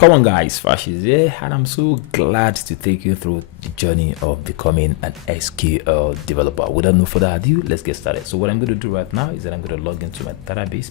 Come on guys, Fash is here and I'm so glad to take you through the journey of becoming an SQL developer. Without no further ado, let's get started. So what I'm going to do right now is that I'm going to log into my database.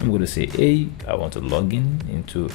I'm going to say, hey, I want to log into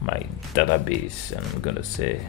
my database, and I'm going to say,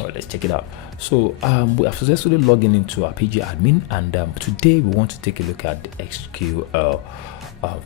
all right, let's check it out. So we have successfully logged into our PG admin, and today we want to take a look at the SQL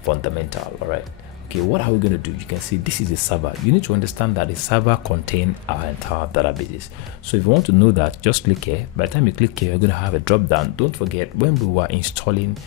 fundamental. All right, okay, what are we going to do? You can see this is a server. You need to understand that the server contains our entire databases. So if you want to know that, just click here. By the time you click here, you're going to have a drop down. Don't forget, when we were installing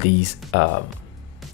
these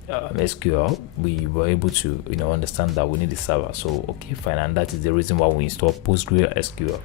SQL, we were able to understand that we need a server. So okay, fine, and that is the reason why we install PostgreSQL.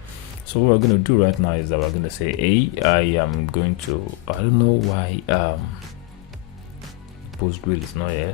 So what we're going to do right now is that we're going to say, hey, I am going to, I don't know why Postgre is not here.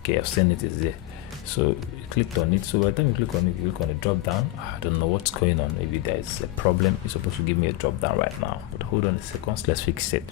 Okay, I've seen it is there. So you clicked on it. So by the time you click on it, you click on the drop down. I don't know what's going on. Maybe there's a problem. It's supposed to give me a drop down right now, but hold on a second. Let's fix it.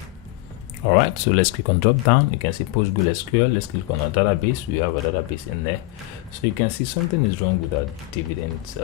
All right, so let's click on drop down. You can see PostgreSQL. Let's click on our database. We have a database in there. So you can see something is wrong with our dividends.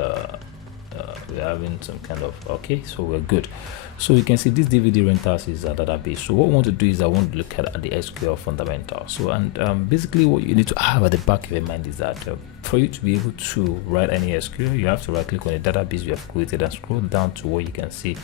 We're having some kind of, okay, so we're good. So you can see this DVD rentals is a database. So what we want to do is I want to look at the SQL fundamental. So and basically what you need to have at the back of your mind is that for you to be able to write any SQL, you have to right click on the database you have created and scroll down to where you can see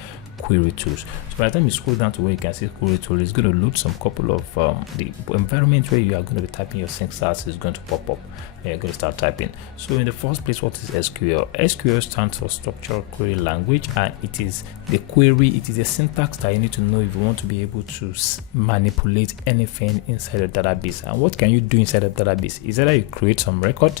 query tools. So by the time you scroll down to where you can see query tool, it's going to load some couple of the environment where you are going to be typing your syntax is going to pop up and you're going to start typing. So in the first place, what is SQL? SQL stands for structured query language, and it is the query, it is a syntax that you need to know if you want to be able to manipulate anything inside a database. And what can you do inside a database? Is either you create some record,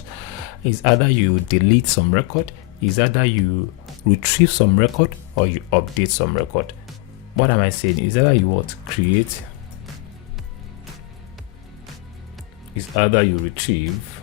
is either you delete some record, is either you retrieve some record, or you update some record. What am I saying? Is either you what create, is either you retrieve,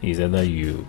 is either you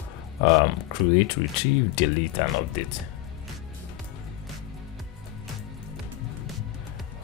create, retrieve, delete, and update.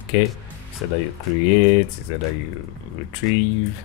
Okay, is either you create, is either you retrieve,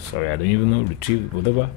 sorry, I don't even know, retrieve, whatever.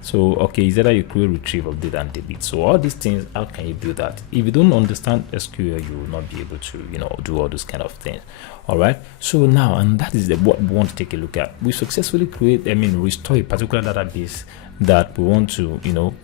So okay, is either you create, retrieve, update, and delete. So all these things, how can you do that? If you don't understand SQL, you will not be able to do all those kind of things. All right, so now, and that is what we want to take a look at. We successfully restore a particular database that we want to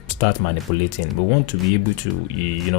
start manipulating. We want to be able to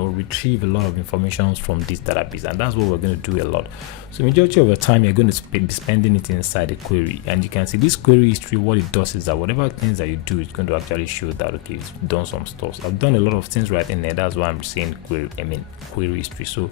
retrieve a lot of information from this database, and that's what we're going to do a lot. So majority of the time you're going to be spending it inside a query, and you can see this query history. What it does is that whatever things that you do, it's going to actually show that okay, it's done some stuff. I've done a lot of things right in there. That's why I'm saying query history. So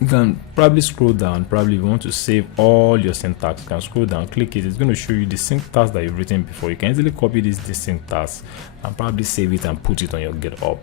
you can probably scroll down. Probably if you want to save all your syntax, you can scroll down, click it. It's going to show you the syntax that you've written before. You can easily copy this syntax and probably save it and put it on your GitHub.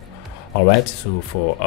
All right, so for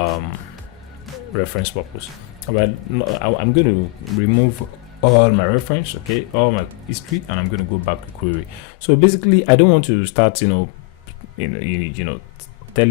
reference purpose. All right, I'm going to remove all my reference, okay, all my history, and I'm going to go back to query. So basically, I don't want to start telling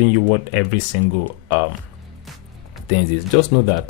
you what every single thing is. Just know that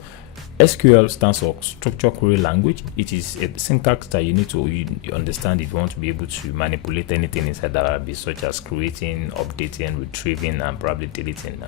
SQL stands for structured query language. It is a syntax that you need to understand if you want to be able to manipulate anything inside that database, such as creating, updating, retrieving, and probably deleting.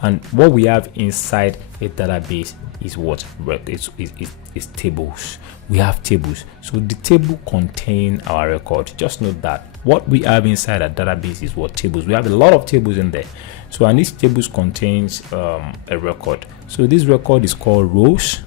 And what we have inside a database is what? It's tables. We have tables. So the table contains our record. Just note that what we have inside a database is what? Tables. We have a lot of tables in there. So and these tables contains a record. So this record is called rows,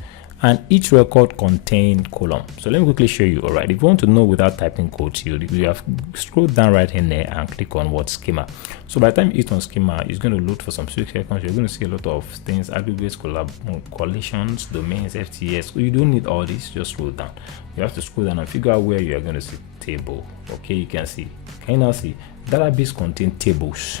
and each record contains column. So let me quickly show you. All right, if you want to know without typing code, you have scrolled down right in there and click on what? Schema. So by the time you hit on schema, it's going to load for some 6 seconds. You're going to see a lot of things: aggregates, collisions, domains, FTS. You don't need all this. Just scroll down. You have to scroll down and figure out where you are going to see table. Okay, you can see. Can you now see? Database contains tables.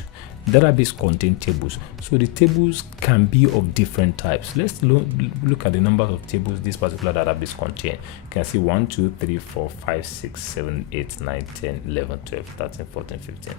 Database contain tables. So the tables can be of different types. Let's look at the number of tables this particular database contain. You can see 1 2 3 4 5 6 7 8 9 10 11 12 13 14 15.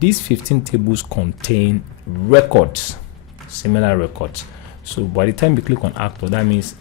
These 15 tables contain records, similar records. So by the time you click on actor, that means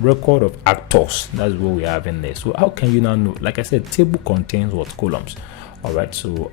record of actors. That's what we have in there. So how can you now know? Like I said, table contains what? Columns. All right, so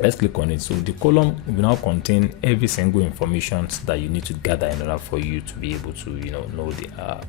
let's click on it. So the column will now contain every single information that you need to gather in order for you to be able to know the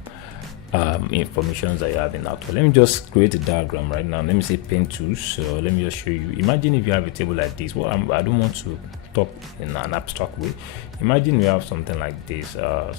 information that you have in Outlook. Let me just create a diagram right now. Let me say pen tools. So let me just show you. Imagine if you have a table like this. Well, I don't want to talk in an abstract way. Imagine you have something like this,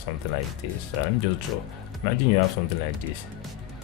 something like this. Let me just draw. Imagine you have something like this.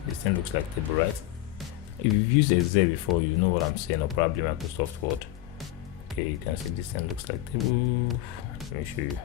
This thing looks like table, right? If you've used Excel before, you know what I'm saying, or probably Microsoft Word. Okay, you can see this thing looks like table. Let me show you.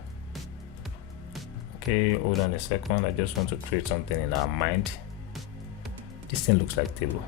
Okay, hold on a second. I just want to create something in our mind. This thing looks like table.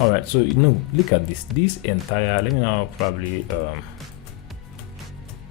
All right, so look at this entire. Let me now probably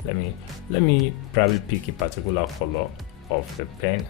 let me probably pick a particular color of the pen.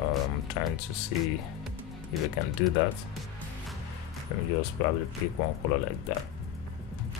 I'm trying to see if I can do that. Let me just probably pick one color like that.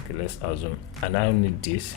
Okay, let's assume, and I need this.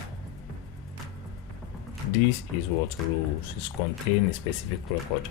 This is what rows is contain a specific record,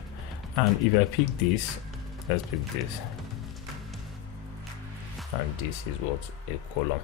and if I pick this, let's pick this, and this is what a column.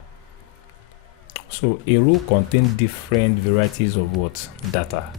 So a row contains different varieties of what data,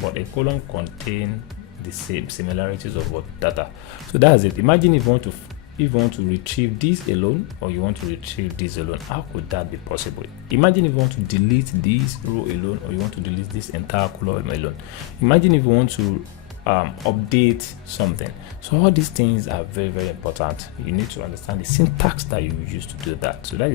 but a column contains the same similarities of what data. So that's it. Imagine if you want to retrieve this alone, or you want to retrieve this alone. How could that be possible? Imagine if you want to delete this row alone, or you want to delete this entire column alone. Imagine if you want to update something. So all these things are very, very important. You need to understand the syntax that you use to do that. So that's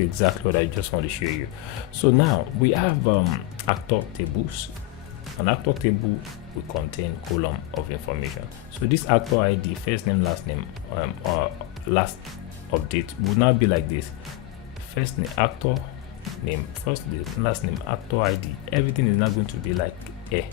exactly what I just want to show you. So now we have actor tables. An actor table will contain column of information. So this actor ID, first name, last name, or last update would now be like this: first name, actor name, first name, last name, actor ID. Everything is not going to be like A,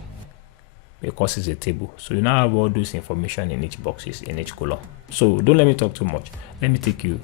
because it's a table. So you now have all those information in each boxes, in each column. So don't let me talk too much. Let me take you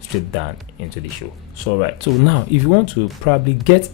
straight down into the show. So all right, so now if you want to probably get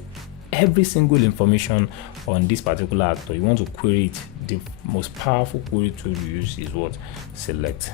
every single information on this particular actor, you want to query it, the most powerful query tool you use is what? Select.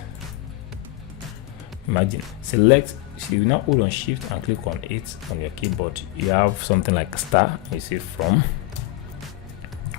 Imagine select. So you now hold on shift and click on it on your keyboard. You have something like a star. You say from.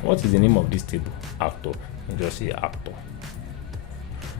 What is the name of this table? Actor. You just say actor.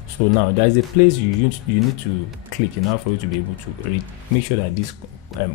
So now there is a place you need to click in order for you to be able to read, make sure that this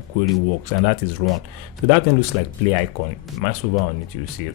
query works, and that is run. So that thing looks like play icon. Mouse over on it, you see,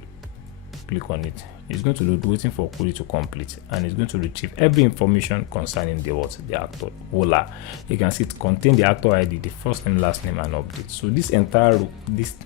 click on it. It's going to load, waiting for query to complete, and it's going to retrieve every information concerning the actor. Voila, you can see it contains the actor ID, the first name, last name, and update. So this entire this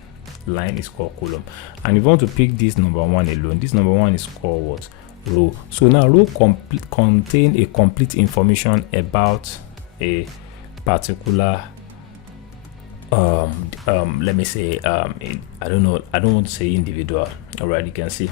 line is called column, and if you want to pick this number one alone, this number one is called what? Row. So now row contain a complete information about a particular let me say I don't want to say individual. All right, you can see.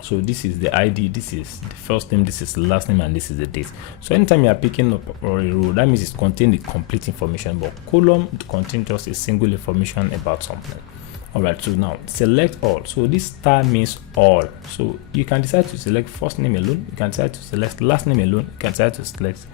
So this is the ID, this is the first name, this is the last name, and this is the date. So anytime you are picking up a row, that means it contains the complete information, but column contains just a single information about something. All right, so now select all. So this star means all. So you can decide to select first name alone, you can decide to select last name alone, you can decide to select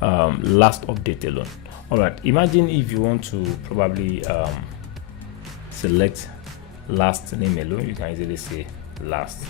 last update alone. All right, imagine if you want to probably select last name alone, you can easily say last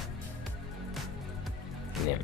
name.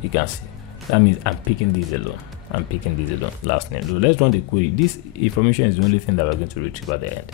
You can see that means I'm picking this alone. I'm picking this alone, last name. So let's run the query. This information is the only thing that we're going to retrieve at the end.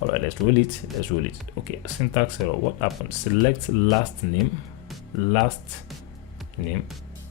All right, let's roll it. Let's roll it. Okay, syntax error. What happened? Select last name.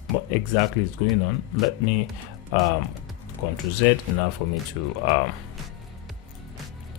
What exactly is going on? Let me Ctrl Z now for me to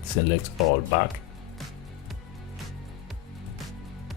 select all back.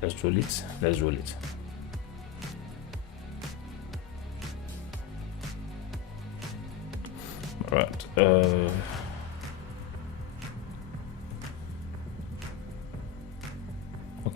Let's roll it. Let's roll it. All right.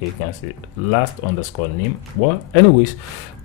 Okay, you can see last underscore name. Well, anyways,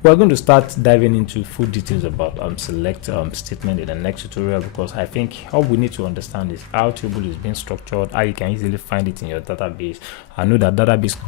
we're going to start diving into full details about select statement in the next tutorial, because I think all we need to understand is how table is being structured, how you can easily find it in your database. I know that database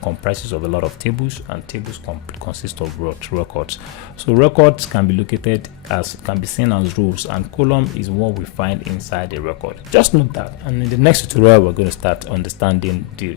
comprises of a lot of tables, and tables consist of records. So records can be located as can be seen as rows, and column is what we find inside a record. Just note that. And in the next tutorial, we're going to start understanding the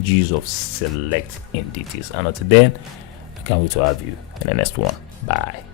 use of select in details. And until then, I can't wait to have you in the next one. Bye.